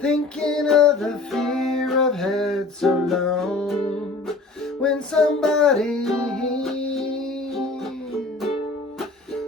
Thinking of the fear I've had so long. When somebody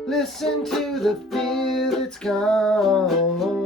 listen to the fear that's gone.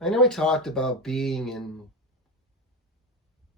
I know I talked about being in,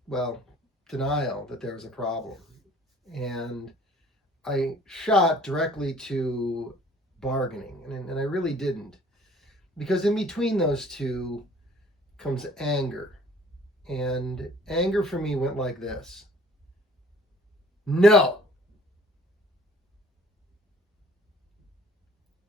well, denial that there was a problem. And I shot directly to bargaining, and I really didn't. Because in between those two comes anger. And anger for me went like this: no,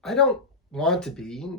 I don't want to be,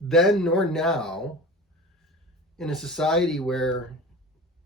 then nor now, in a society where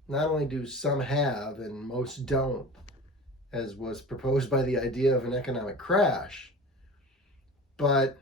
not only do some have and most don't, as was proposed by the idea of an economic crash, but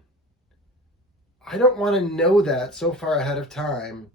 I don't want to know that so far ahead of time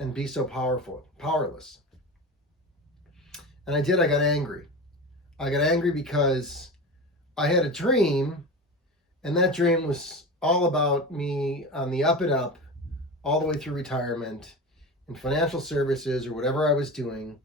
and be so powerless. And I did. I got angry. I got angry because I had a dream, and that dream was all about me on the up and up, all the way through retirement, in financial services or whatever I was doing,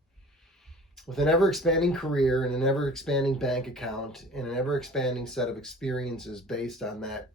with an ever expanding career and an ever expanding bank account and an ever expanding set of experiences based on that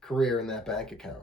career and that bank account.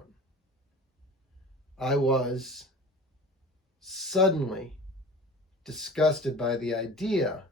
I was suddenly disgusted by the idea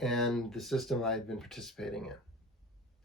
and the system I had been participating in.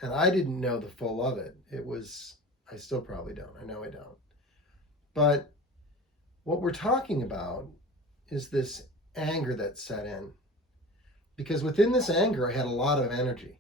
And I didn't know the full of it. I still probably don't. I know I don't. But what we're talking about is this anger that set in. Because within this anger, I had a lot of energy.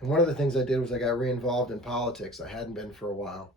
And one of the things I did was I got re-involved in politics. I hadn't been for a while.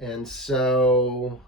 And so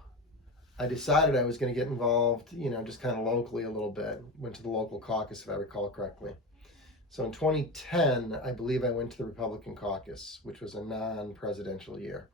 I decided I was going to get involved, just kind of locally a little bit. Went to the local caucus, if I recall correctly. So in 2010, I believe I went to the Republican caucus, which was a non-presidential year,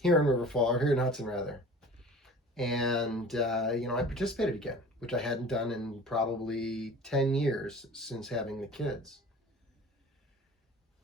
here in River Falls, or here in Hudson, rather. And, I participated again, which I hadn't done in probably 10 years since having the kids.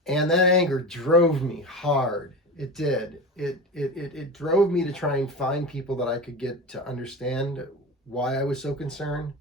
And that anger drove me hard. It did. It drove me to try and find people that I could get to understand why I was so concerned.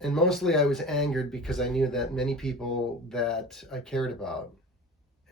And mostly I was angered because I knew that many people that I cared about,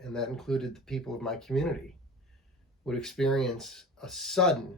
and that included the people of my community, would experience a sudden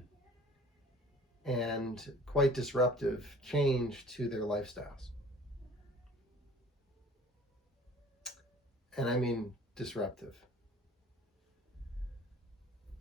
and quite disruptive change to their lifestyles. And I mean disruptive.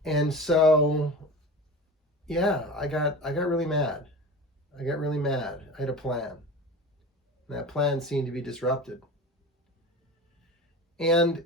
And so, yeah, I got really mad. I had a plan. And that plan seemed to be disrupted. And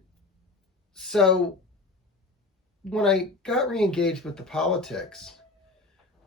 so when I got re-engaged with the politics,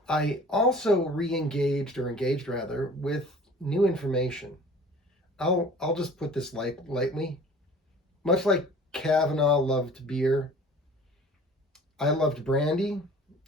I also engaged with new information. I'll just put this lightly. Much like Kavanaugh loved beer, I loved brandy,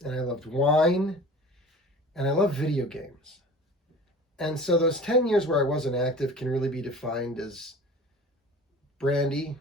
and I loved wine, and I loved video games. And so those 10 years where I wasn't active can really be defined as brandy,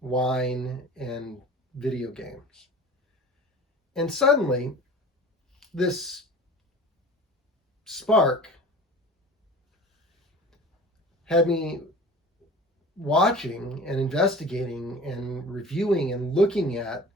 wine, and video games. And suddenly, this spark had me watching and investigating and reviewing and looking at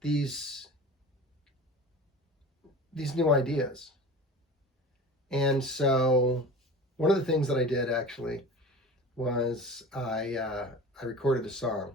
these new ideas. And so one of the things that I did actually was I recorded a song.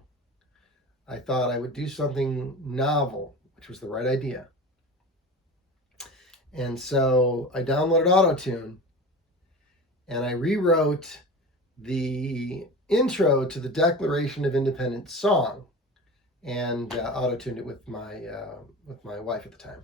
I thought I would do something novel, which was the right idea. And so I downloaded Auto-Tune and I rewrote the intro to the Declaration of Independence song and auto-tuned it with my wife at the time.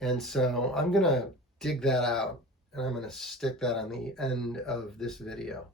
And so I'm going to dig that out and I'm going to stick that on the end of this video.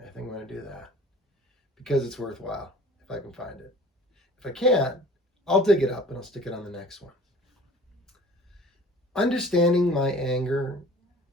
I think I'm going to do that because it's worthwhile if I can find it. If I can't, I'll dig it up and I'll stick it on the next one. Understanding my anger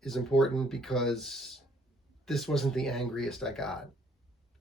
is important because this wasn't the angriest I got.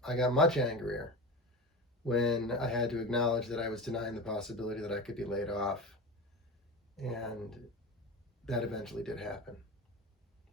I got much angrier when I had to acknowledge that I was denying the possibility that I could be laid off. And that eventually did happen.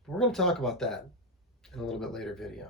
But we're going to talk about that in a little bit later video.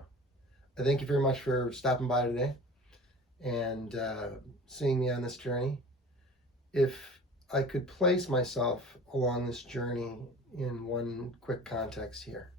I thank you very much for stopping by today and seeing me on this journey. If I could place myself along this journey in one quick context here,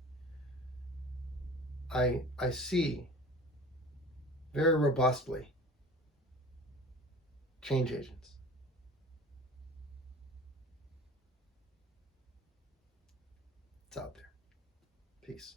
I see very robustly change agents. It's out there. Peace.